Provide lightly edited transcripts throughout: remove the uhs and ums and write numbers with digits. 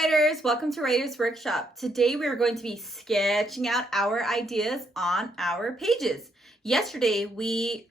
writers, welcome to Writers Workshop. Today we are going to be sketching out our ideas on our pages. Yesterday we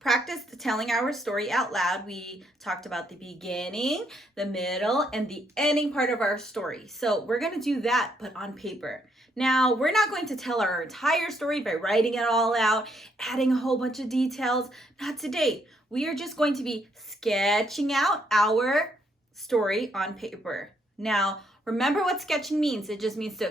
practiced telling our story out loud. We talked about the beginning, the middle, and the ending part of our story. So we're going to do that, but on paper. Now, we're not going to tell our entire story by writing it all out, adding a whole bunch of details. Not today. We are just going to be sketching out our story on paper. Now, remember what sketching means. It just means to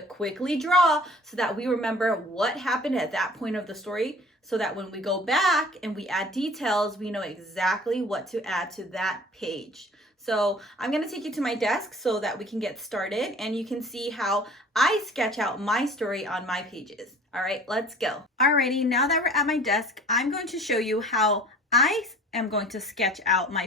quickly draw so that we remember what happened at that point of the story, so that when we go back and we add details, we know exactly what to add to that page. So I'm going to take you to my desk so that we can get started and you can see how I sketch out my story on my pages. All right, let's go. Alrighty, now that we're at my desk, I'm going to show you how I am going to sketch out my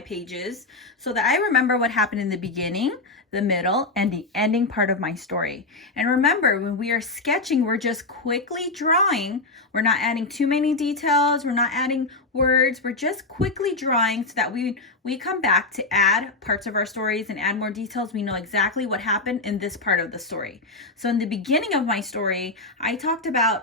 pages so that I remember what happened in the beginning, the middle, and the ending part of my story. And remember, when we are sketching, we're just quickly drawing. We're not adding too many details. We're not adding words. We're just quickly drawing so that we come back to add parts of our stories and add more details. We know exactly what happened in this part of the story. So in the beginning of my story, I talked about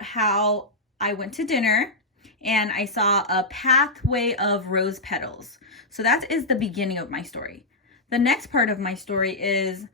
how I went to dinner and I saw a pathway of rose petals. So that is the beginning of my story. The next part of my story is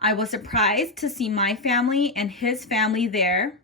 I was surprised to see my family and his family there,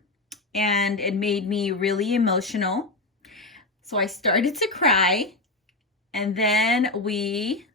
and it made me really emotional. So I started to cry, and then going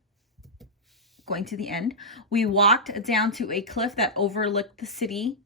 to the end, we walked down to a cliff that overlooked the city,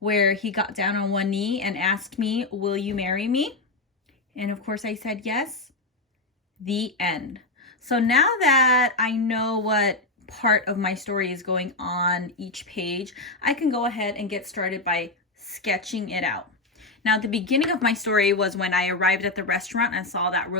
where he got down on one knee and asked me, "Will you marry me?" And of course I said yes. The end. So now that I know what part of my story is going on each page, I can go ahead and get started by sketching it out. Now, the beginning of my story was when I arrived at the restaurant and saw that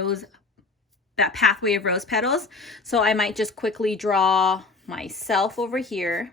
pathway of rose petals. So I might just quickly draw myself over here.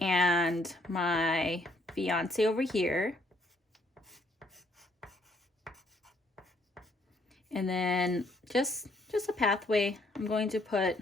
And my fiance over here. And then just a pathway. I'm going to put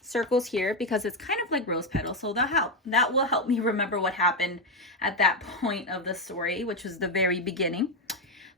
circles here because it's kind of like rose petals. So that will help me remember what happened at that point of the story, which was the very beginning.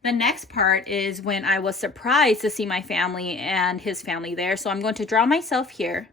The next part is when I was surprised to see my family and his family there. So I'm going to draw myself here.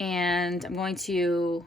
And I'm going to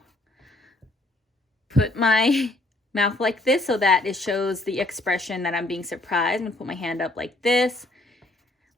put my mouth like this so that it shows the expression that I'm being surprised. I'm going to put my hand up like this,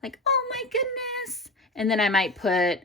like, oh my goodness. And then I might put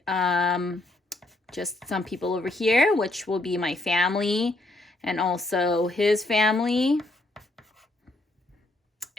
just some people over here, which will be my family and also his family.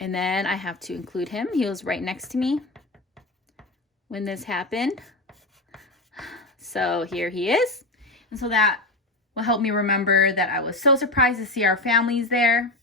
And then I have to include him. He was right next to me when this happened. So here he is. And so that will help me remember that I was so surprised to see our families there.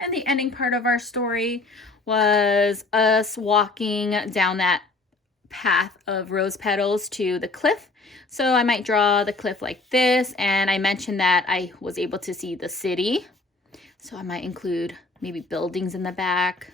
And the ending part of our story was us walking down that path of rose petals to the cliff. So I might draw the cliff like this. And I mentioned that I was able to see the city. So I might include maybe buildings in the back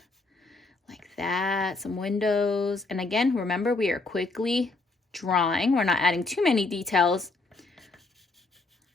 like that, some windows. And again, remember, we are quickly drawing. We're not adding too many details.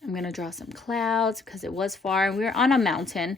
I'm going to draw some clouds because it was far and we were on a mountain.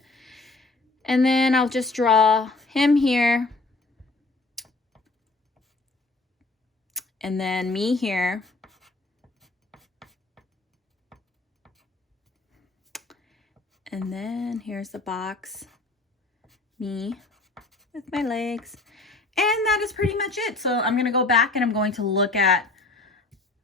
And then I'll just draw him here. And then me here. And then here's the box. Me with my legs. And that is pretty much it. So I'm going to go back and I'm going to look at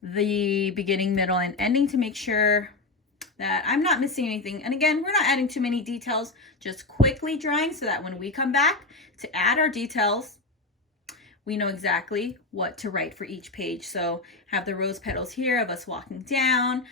the beginning, middle, and ending to make sure that I'm not missing anything. And again, we're not adding too many details, just quickly drawing so that when we come back to add our details, we know exactly what to write for each page. So have the rose petals here of us walking down,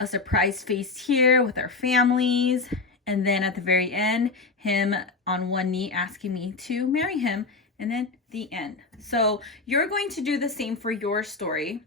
a surprise face here with our families, and then at the very end, him on one knee asking me to marry him, and then the end. So you're going to do the same for your story.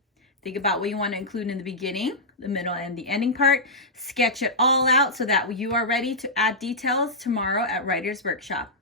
Think about what you want to include in the beginning, the middle, and the ending part. Sketch it all out so that you are ready to add details tomorrow at Writer's Workshop.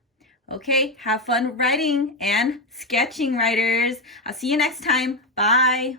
Okay, have fun writing and sketching, writers. I'll see you next time. Bye.